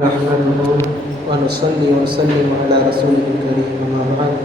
نحمده ونصلي ونسلم على رسوله الكريم أما بعد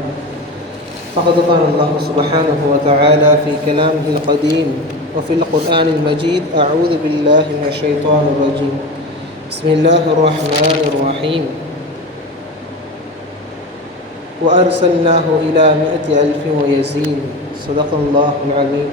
فقد قال الله سبحانه وتعالى في كلامه القديم وفي القرآن المجيد أعوذ بالله من الشيطان الرجيم بسم الله الرحمن الرحيم وأرسلناه إلى 100,000 ويزيد صدق الله العظيم.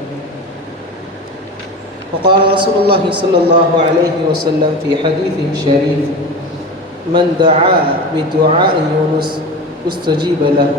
وقال رسول الله صلى الله عليه وسلم في حديثه الشريف من دعا بدعاء يونس استجيب له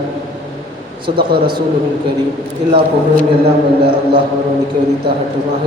صدق رسوله الكريم. எல்லா புகழும் எல்லாம் வல்ல அல்லாஹ் ஒருவனுக்கு உரித்தாகட்டுமாக.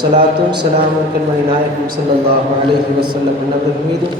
ஸலாத்தும் ஸலாமும் கண்மணி நாயகம் ஸல்லல்லாஹு அலைஹி வஸல்லம் அன்னவர்கள் மீதும்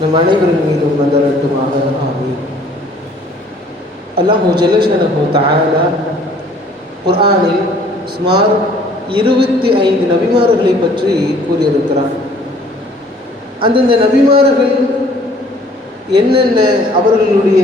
நம் அனைவரின் மீதும் வந்தரட்டுமாக. ஆமீன். அல்லாஹ் ஜல்ல ஷஅனஹு தஆலா குர்ஆனில் சுமார் 25 நபிமார்களை பற்றி கூறியிருக்கிறான். அந்தந்த நபிமார்கள் என்னென்ன அவர்களுடைய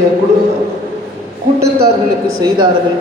கூட்டத்தார்களுக்கு செய்தார்கள்,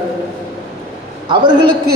அவர்களுக்கு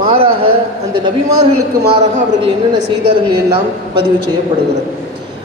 மாறாக அந்த நபிமார்களுக்கு மாறாக அவர்கள் என்னென்ன செய்தார்கள் எல்லாம் பதிவு செய்யப்படுகிறது.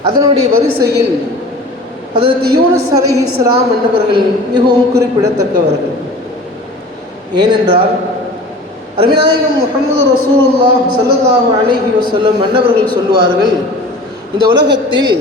அதனுடைய வரிசையில் ஹதரத் யூனுஸ் அலைஹிஸ்ஸலாம் என்பவர்கள் மிகவும் குறிப்பிடத்தக்கவர்கள். ஏனென்றால் அருமைநாயகம் முஹம்மது ரசூலுல்லாஹ் ஸல்லல்லாஹு அலைஹி வஸல்லம் அன்னவர்கள் சொல்லுவார்கள், இந்த உலகத்தில்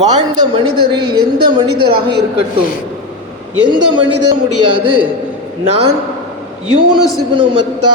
வாழ்ந்த மனிதரில் எந்த மனிதராக இருக்கட்டும், எந்த மனிதர் முடியாது, நான் யூனுஸ் இப்னு மத்தா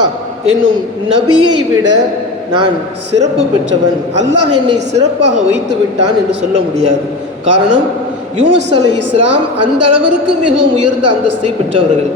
என்னும் நபியை விட நான் சிறப்பு பெற்றவன், அல்லாஹ் என்னை சிறப்பாக வைத்து விட்டான் என்று சொல்ல முடியாது. காரணம், யூனுஸ் அலைஹிஸ்ஸலாம் அந்த அளவிற்கு மிகவும் உயர்ந்த அந்தஸ்தை பெற்றவர்கள்.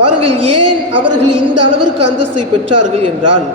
பாருங்கள், ஏன் அவர்கள் இந்த அளவிற்கு அந்தஸ்தை பெற்றார்கள் என்றால்,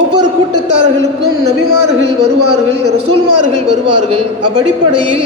ஒவ்வொரு கூட்டத்தார்களுக்கும் நபிமார்கள் வருவார்கள், ரசூல்மார்கள் வருவார்கள். அவ்வடிப்படையில்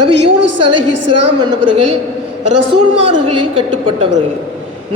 நபி யூனுஸ் அலைஹிஸ்ஸலாம் என்பவர்கள் ரசூல்மார்களில் கட்டுப்பட்டவர்கள்.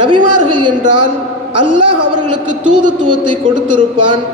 நபிமார்கள் என்றால் அல்லாஹ் அவர்களுக்கு தூதுத்துவத்தை கொடுத்திருப்பான்.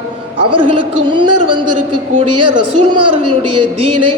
அவர்களுக்கு முன்னர் வந்திருக்கக்கூடிய ரசூல்மார்களுடைய தீனை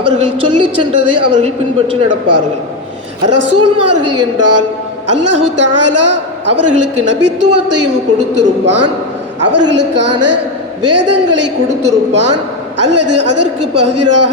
அவர்கள் சொல்லி சென்றதை அவர்கள் பின்பற்றி நடப்பார்கள். ரசூல்மார்கள் என்றால் அல்லாஹு தஆலா அவர்களுக்கு நபித்துவத்தையும் கொடுத்திருப்பான், அவர்களுக்கான வேதங்களை கொடுத்திருப்பான், அல்லது அதற்கு பதிலாக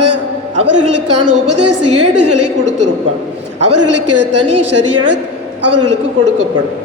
அவர்களுக்கான உபதேச ஏடுகளை கொடுத்திருப்பான். அவர்களுக்கென தனி ஷரியத் அவர்களுக்கு கொடுக்கப்படும்.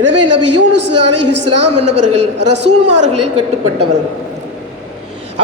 எனவே நபி யூனுஸ் அலைஹிஸ்ஸலாம் என்பவர்கள் ரசூல்மார்களில் கட்டுப்பட்டவர்கள்.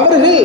அவர்கள்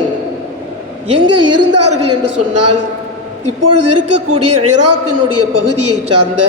எங்கே இருந்தார்கள் என்று சொன்னால், இப்பொழுது இருக்கக்கூடிய ஈராக்கினுடைய பகுதியை சார்ந்த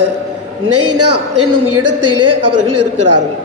நைனா என்னும் இடத்திலே அவர்கள் இருக்கிறார்கள்.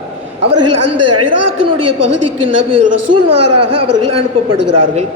அவர்கள் அந்த ஈராக்கினுடைய பகுதிக்கு நபி ரசூல்மாராக அவர்கள் அனுப்பப்படுகிறார்கள்.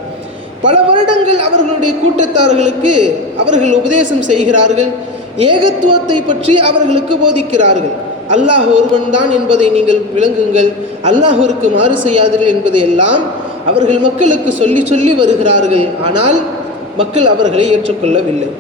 பல வருடங்கள் அவர்களுடைய கூட்டத்தார்களுக்கு அவர்கள் உபதேசம் செய்கிறார்கள். ஏகத்துவத்தை பற்றி அவர்களுக்கு போதிக்கிறார்கள். அல்லாஹ் ஒருவன் தான் என்பதை நீங்கள் விளங்குங்கள், அல்லாஹ்விற்கு மாறு செய்யாதீர்கள் என்பதையெல்லாம் அவர்கள் மக்களுக்கு சொல்லி சொல்லி வருகிறார்கள். ஆனால் மக்கள் அவர்களை ஏற்றுக்கொள்ளவில்லை.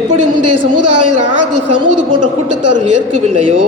எப்படி முந்தைய சமுதாய ஆது சமூது போன்ற கூட்டத்தார்கள் ஏற்கவில்லையோ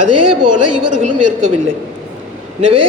அதே போல இவர்களும் ஏற்கவில்லை. எனவே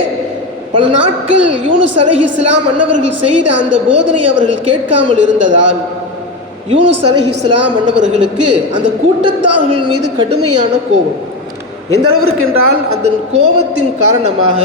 பல நாட்கள் யூனுஸ் அலைஹிஸ்ஸலாம் அன்னவர்கள் செய்த அந்த போதனை அவர்கள் கேட்காமல் இருந்ததால் யூனுஸ் அலைஹிஸ்ஸலாம் அன்னவர்களுக்கு அந்த கூட்டத்தார்கள் மீது கடுமையான கோபம். எந்த அளவிற்கு என்றால், அந்த கோபத்தின் காரணமாக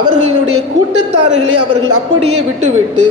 அவர்களுடைய கூட்டத்தார்களை அவர்கள் அப்படியே விட்டுவிட்டு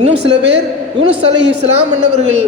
இன்னும் சில பேர் யூனுஸ் அலைஹிஸ்ஸலாம் அன்னவர்கள்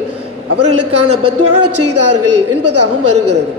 அவர்களுக்கான பத்வா செய்தார்கள் என்பதாகவும் வருகிறது.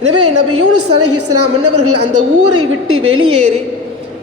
எனவே நபி யூனுஸ் அலைஹிஸ்ஸலாம் அன்னவர்கள் அந்த ஊரை விட்டு வெளியேறி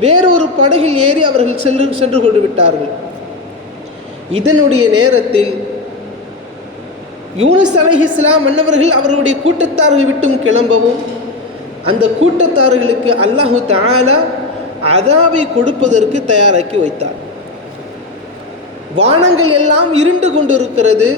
வேறொரு படகில் ஏறி அவர்கள் சென்று கொண்டு விட்டார்கள். இதனுடைய நேரத்தில் யூனுஸ் அலைஹிஸ்ஸலாம் அன்னவர்கள் அவர்களுடைய கூட்டத்தார்களை விட்டும் கிளம்பவும் அந்த கூட்டத்தார்களுக்கு அல்லாஹு தஆலா அதாபை கொடுப்பதற்கு தயாராக்கி வைத்தார். வானங்கள் எல்லாம் இருண்டு கொண்டு இருக்கிறது.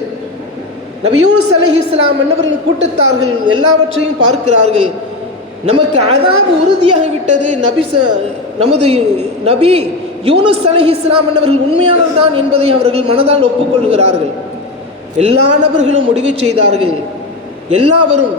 நபி யூனுஸ் அலைஹிஸ்ஸலாம் அன்னவர்கள் கூட்டத்தார்கள் எல்லாவற்றையும் பார்க்கிறார்கள். நமக்கு அதாபு உறுதியாகிவிட்டது, நமது நபி யூனுஸ் அலைஹிஸ்ஸலாம் அன்னவர்கள் உண்மையானவர் தான் என்பதை அவர்கள் மனதால் ஒப்புக்கொள்கிறார்கள். எல்லா நபர்களும் முடிவு செய்தார்கள். எல்லாவரும்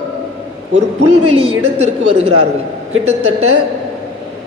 ஒரு புல்வெளி இடத்திற்கு வருகிறார்கள். கிட்டத்தட்ட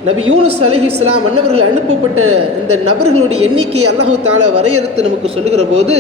நபி யூனுஸ் அலைஹிஸ்ஸலாம் அன்னவர்கள் அனுப்பப்பட்ட இந்த நபர்களுடைய எண்ணிக்கையை அல்லாஹு தஆலா வரையறுத்து நமக்கு சொல்லுகிற போது,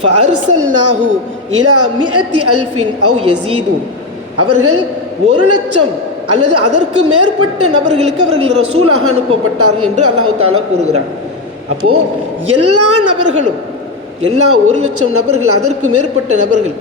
ஃபஅர்ஸல்நாஹு இலா 100,000 அவ் யஸீது, அவர்கள் 1,00,000 அல்லது அதற்கு மேற்பட்ட நபர்களுக்கு அவர்கள் ரசூலாக அனுப்பப்பட்டார்கள் என்று அல்லாஹு தஆலா கூறுகிறார். அப்போ எல்லா நபர்களும் எல்லா 1,00,000 நபர்கள், அதற்கு மேற்பட்ட நபர்கள்,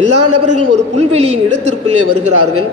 எல்லா நபர்களும் ஒரு புல்வெளியின் இடத்திற்குள்ளே வருகிறார்கள்.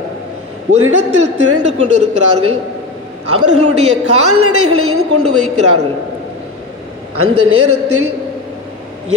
ஒரு இடத்தில் திரண்டு கொண்டு இருக்கிறார்கள். அவர்களுடைய கால்நடைகளையும் கொண்டு வைக்கிறார்கள். அந்த நேரத்தில்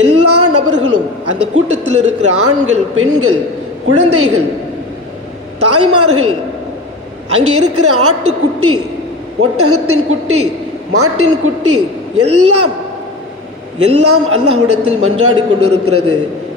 எல்லா நபர்களும், அந்த கூட்டத்தில் இருக்கிற ஆண்கள், பெண்கள், குழந்தைகள், தாய்மார்கள், அங்கே இருக்கிற ஆட்டுக்குட்டி, ஒட்டகத்தின் குட்டி, மாட்டின் குட்டி எல்லாம் அல்லாஹ்விடத்தில் மன்றாடி கொண்டிருக்கிறது.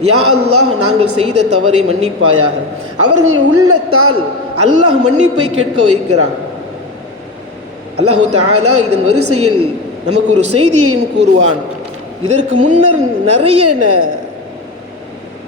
யா அல்லாஹ், நாங்கள் செய்த தவறை மன்னிப்பாயாக. அவர்கள் உள்ளத்தால் அல்லாஹ் மன்னிப்பை கேட்க வைக்கிறான். அல்லாஹு தஆலா இதன் வரிசையில் நமக்கு ஒரு செய்தியையும் கூறுவான். இதற்கு முன்னர் நிறைய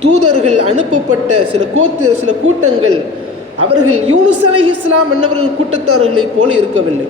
தூதர்கள் அனுப்பப்பட்ட சில கூட்டங்கள், அவர்கள் யூனுஸ் அலைஹிஸ்ஸலாம் அன்னவர்கள் கூட்டத்தார்களைப் போல இருக்கவில்லை.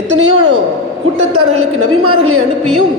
எத்தனையோ கூட்டத்தார்களுக்கு நபிமார்களை அனுப்பியும்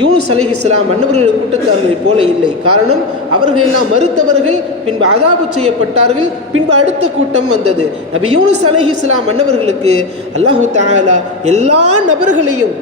யூனுஸ் அலைஹிஸ்ஸலாம் அன்னவர்கள் கூட்டத்தார்களைப் போல இல்லை. காரணம், அவர்கள் எல்லாம் மறுத்தவர்கள், பின்பு அதாபு செய்யப்பட்டார்கள். பின்பு அடுத்த கூட்டம் வந்தது. நபி யூனுஸ் அலைஹிஸ்ஸலாம் அன்னவர்களுக்கு அல்லாஹு தஆலா எல்லா நபர்களையும்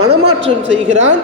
மனமாற்றம் செய்கிறான்.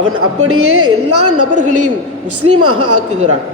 அவன் அப்படியே எல்லா நபர்களையும் முஸ்லீமாக ஆக்குகிறான்.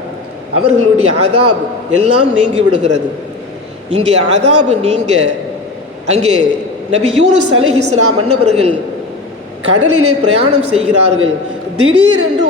அவர்களுடைய அதாப் எல்லாம் நீங்கி விடுகிறது. இங்கே அதாபு நீங்க அங்கே நபி யூனுஸ் அலைஹிஸ்ஸலாம் அன்னவர்கள் கடலிலே பிரயாணம் செய்கிறார்கள். திடீரென்று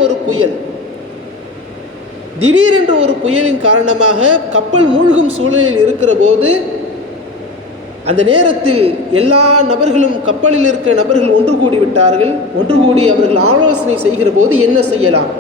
ஒரு புயலின் காரணமாக கப்பல் மூழ்கும் சூழலில் இருக்கிற போது, அந்த நேரத்தில் எல்லா நபர்களும், கப்பலில் இருக்கிற நபர்கள் ஒன்று கூடி விட்டார்கள். ஒன்று கூடி அவர்கள் ஆலோசனை செய்கிற போது என்ன செய்யலாம்,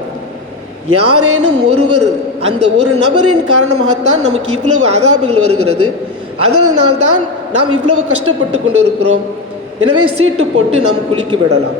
யாரேனும் ஒருவர், அந்த ஒரு நபரின் காரணமாகத்தான் நமக்கு இவ்வளவு அதாபுகள் வருகிறது, அதனால்தான் நாம் இவ்வளவு கஷ்டப்பட்டு கொண்டு இருக்கிறோம், எனவே சீட்டு போட்டு நாம் குளிக்க விடலாம்.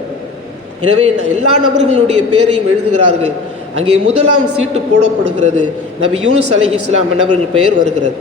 எனவே எல்லா நபர்களுடைய பெயரையும் எழுதுகிறார்கள். அங்கே முதலாம் சீட்டு போடப்படுகிறது. நபி யூனுஸ் அலைஹிஸ்ஸலாம் அன்னவர்கள் பெயர் வருகிறது.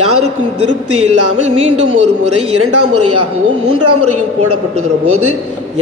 யாருக்கும் திருப்தி இல்லாமல் மீண்டும் ஒரு முறை, 2ஆம் முறையாகவும் 3ஆம் முறையும் போடப்பட்டுகிற போது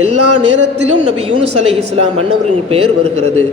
எல்லா நேரத்திலும் நபி யூனுஸ் அலைஹிஸ்ஸலாம் அன்னவர்களின் பெயர் வருகிறது.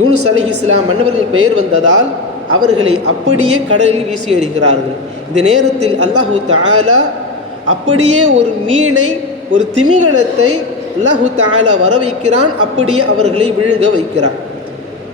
யூனுஸ் அலைஹிஸ்ஸலாம் அன்னவர்கள் பெயர் வந்ததால் அவர்களை அப்படியே கடலில் வீசி எறிகிறார்கள். இந்த நேரத்தில் அல்லாஹு தஆலா அப்படியே ஒரு மீனை, ஒரு திமிங்கலத்தை அல்லாஹு தஆலா வர வைக்கிறான். அப்படியே அவர்களை விழுங்க வைக்கிறான்.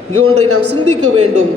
இங்கே ஒன்றை நாம் சிந்திக்க வேண்டும்.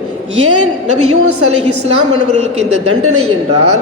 ஏன் நபி யூனுஸ் அலைஹிஸ்ஸலாம் அவர்களுக்கு இந்த தண்டனை என்றால்,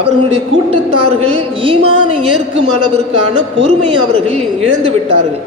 அவர்களுடைய கூட்டத்தார்கள் ஈமானை ஏற்கும் அளவிற்கான பொறுமையை அவர்கள் இழந்து விட்டார்கள்.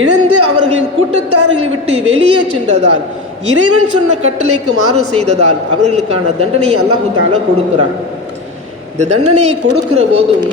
இழந்து அவர்களின் கூட்டத்தார்களை விட்டு வெளியே சென்றதால், இறைவன் சொன்ன கட்டளைக்கு மாறு செய்ததால் அவர்களுக்கான தண்டனையை அல்லாஹு தஆலா கொடுக்கிறான். இந்த தண்டனையை கொடுக்கிற போதும்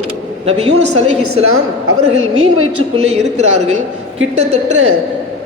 நபி யூனுஸ் அலைஹிஸ்ஸலாம் அவர்கள் மீன் வயிற்றுக்குள்ளே இருக்கிறார்கள். கிட்டத்தட்ட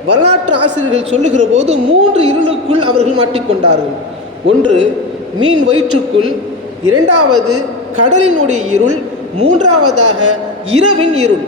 வரலாற்று ஆசிரியர்கள் சொல்லுகிற போது 3 இருளுக்குள் அவர்கள் மாட்டிக்கொண்டார்கள். ஒன்று மீன் வயிற்றுக்குள், 2வது கடலினுடைய இருள், 3வதாக இரவின் இருள்.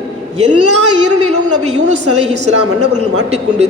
எல்லா இருளிலும் நபி யூனுஸ் அலைஹிஸ்ஸலாம் அன்னவர்கள் மாட்டிக்கொண்டு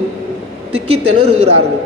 திக்கி திணறுகிறார்கள்.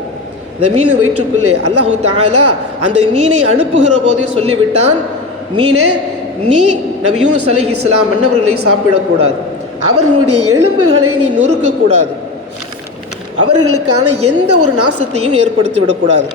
இந்த மீன் வயிற்றுக்குள்ளே அல்லாஹு தஆலா அந்த மீனை அனுப்புகிற போதே சொல்லிவிட்டான், மீனே, நீ நபி யூனுஸ் அலைஹிஸ்ஸலாம் அன்னவர்களை சாப்பிடக்கூடாது, அவர்களுடைய எலும்புகளை நீ நொறுக்கக்கூடாது, அவர்களுக்கான எந்த ஒரு நாசத்தையும் ஏற்படுத்திவிடக்கூடாது.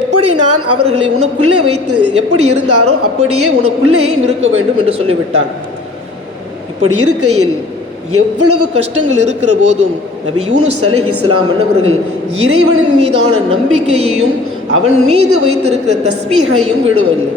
எப்படி நான் அவர்களை உனக்குள்ளே வைத்து எப்படி இருந்தாரோ அப்படியே உனக்குள்ளேயும் இருக்க வேண்டும் என்று சொல்லிவிட்டான். இப்படி இருக்கையில் எவ்வளவு கஷ்டங்கள் இருக்கிற போதும் நபி யூனுஸ் அலைஹிஸ்ஸலாம் அன்னவர்கள் இறைவனின் மீதான நம்பிக்கையையும் அவன் மீது வைத்திருக்கிற தஸ்பீஹையும் விடவில்லை.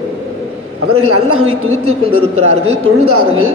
அவர்கள் அல்லாஹ்வை துதித்து கொண்டிருக்கிறார்கள், தொழுதார்கள்,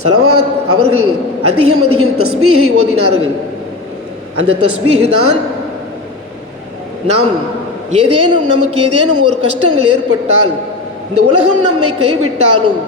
ஸலவாத், அவர்கள் அதிகம் தஸ்பீஹை ஓதினார்கள். அந்த தஸ்பீஹ் தான் நமக்கு ஏதேனும் ஒரு கஷ்டங்கள் ஏற்பட்டால், இந்த உலகம் நம்மை கைவிட்டாலும்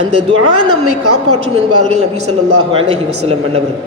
அந்த துஆ நம்மை காப்பாற்றும் என்பார்கள் நபி ஸல்லல்லாஹு அலைஹி வஸல்லம் அன்னவர்கள்.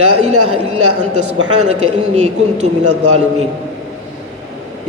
லா இலாஹ இல்லா அன்த சுப்ஹானக இன்னி குன்து மினல் ஸாலிமீன்.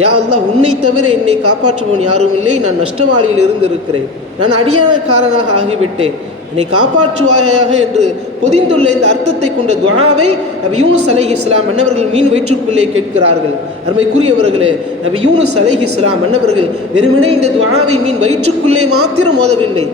யா அல்லாஹ், உன்னை தவிர என்னை காப்பாற்றுவோன் யாரும் இல்லை, நான் நஷ்டவாளியில் இருந்து இருக்கிறேன், நான் அடியானக்காரனாக ஆகிவிட்டேன், என்னை காப்பாற்றுவாயாக என்று பொதிந்துள்ள இந்த அர்த்தத்தை கொண்ட துஆவை நபி யூனுஸ் அலைஹிஸ்ஸலாம் அன்னவர்கள் மீன் வயிற்றுக்குள்ளே கேட்கிறார்கள். அருமைக்குரியவர்களே, நபி யூனுஸ் அலைஹிஸ்ஸலாம் அன்னவர்கள் வெறுமனே இந்த துஆவை மீன் வயிற்றுக்குள்ளே மாத்திரம் ஓதவில்லை,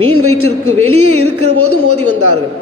மீன் வயிற்றிற்கு வெளியே இருக்கிற போது மோதி வந்தார்கள்.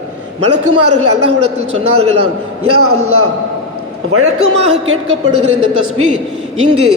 மலக்குமார்கள் அல்லாஹ்விடத்தில் சொன்னார்களாம், யா அல்லாஹ், வழக்கமாக கேட்கப்படுகிற இந்த தஸ்பீஹ் இங்கு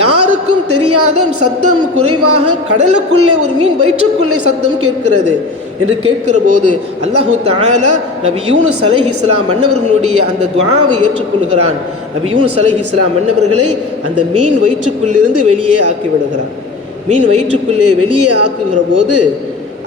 யாருக்கும் தெரியாத சத்தம் குறைவாக கடலுக்குள்ளே ஒரு மீன் வயிற்றுக்குள்ளே சத்தம் கேட்கிறது, என்று கேட்கிற போது அல்லாஹு தஆலா நபி யூனுஸ் அலைஹிஸ்ஸலாம் மன்னவர்களுடைய அந்த துஆவை ஏற்றுக்கொள்கிறான். நபி யூனுஸ் அலைஹிஸ்ஸலாம் மன்னவர்களை அந்த மீன் வயிற்றுக்குள்ளிருந்து வெளியே ஆக்கிவிடுகிறான். மீன் வயிற்றுக்குள்ளே வெளியே ஆக்குகிற போது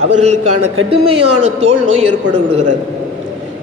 அவர்களுக்கான கடுமையான தோல் நோய் ஏற்பட விடுகிறது.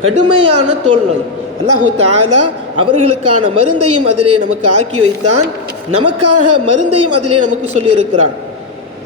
கடுமையான தோல் நோய். அல்லாஹு தஆலா அவர்களுக்கான மருந்தையும் அதிலே நமக்கு ஆக்கி வைத்தான். நமக்காக மருந்தையும் அதிலே நமக்கு சொல்லியிருக்கிறான்.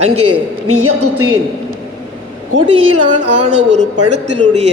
அங்கே மியக்தீன் கொடியிலான் ஆன ஒரு பழத்தினுடைய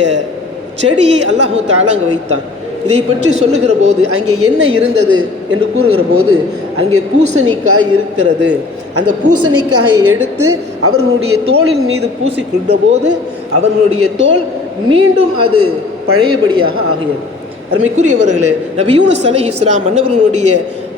செடியை அல்லாஹு தஆலா அங்கே வைத்தான். இதை பற்றி சொல்லுகிற போது அங்கே என்ன இருந்தது என்று கூறுகிற போது அங்கே பூசணிக்காய் இருக்கிறது. அந்த பூசணிக்காயை எடுத்து அவர்களுடைய தோளின் மீது பூசிக்கொண்ட போது அவர்களுடைய தோல் மீண்டும் அது பழையபடியாக ஆகியது. அருமைக்குரியவர்களே, நபி யூனுஸ் அலைஹிஸ்ஸலாம்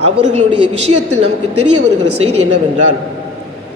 அவர்களுடைய விஷயத்தில் நமக்கு தெரிய வருகிற செய்தி என்னவென்றால்,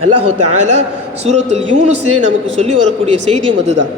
அல்லாஹு தஆலா சூரத்துல் யூனுஸிலே நமக்கு சொல்லி வரக்கூடிய செய்தியும் அதுதான்.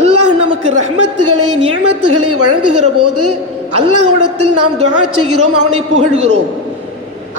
அல்லாஹ் நமக்கு ரஹ்மத்துகளை நியமத்துகளை வழங்குகிற போது அல்லாஹ்விடத்தில் நாம் துஆ செய்கிறோம், அவனை புகழ்கிறோம்.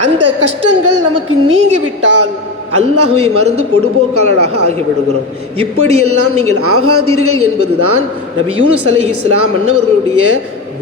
அந்த கஷ்டங்கள் நமக்கு நீங்கிவிட்டால் அல்லாஹ்வை மறந்து பொடுபோக்காளராக ஆகிவிடுகிறோம். இப்படியெல்லாம் நீங்கள் ஆகாதீர்கள் என்பதுதான் நபி யூனுஸ் அலைஹிஸ்ஸலாம் மன்னவர்களுடைய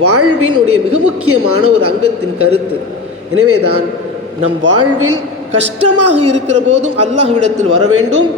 வாழ்வினுடைய மிக முக்கியமான ஒரு அங்கத்தின் கருத்து. எனவேதான் நம் வாழ்வில் கஷ்டமாக இருக்கிற போதும் அல்லாஹ்விடத்தில் வர வேண்டும்.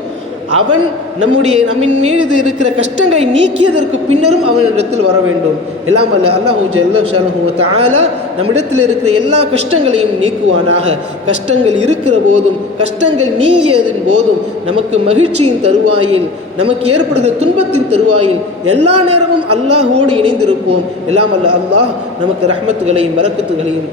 அவன் நம்மின் மீது இருக்கிற கஷ்டங்களை நீக்கியதற்கு பின்னரும் அவனிடத்தில் வர வேண்டும். எல்லாம் அல்ல அல்லாஹு ஜல்ல ஷானஹு வ தஆலா நம்மிடத்தில் இருக்கிற எல்லா கஷ்டங்களையும் நீக்குவானாக. கஷ்டங்கள் இருக்கிற போதும் கஷ்டங்கள் நீங்கியதன் போதும் நமக்கு மகிழ்ச்சியின் தருவாயில், நமக்கு ஏற்படுகிற துன்பத்தின் தருவாயில் எல்லா நேரமும் அல்லாஹோடு இணைந்திருப்போம். எல்லாம் அல்ல அல்லாஹ் நமக்கு ரஹ்மத்துகளையும் பரக்கத்துகளையும்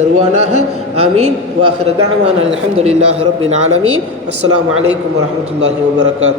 தருவானாக. ஆமீன். வாஹிர தஅவானா அல்ஹம்துலில்லாஹி ரப்பில் ஆலமீன். அஸ்ஸலாமு அலைக்கும் வரஹ்மத்துல்லாஹி வபரகாத்துஹு.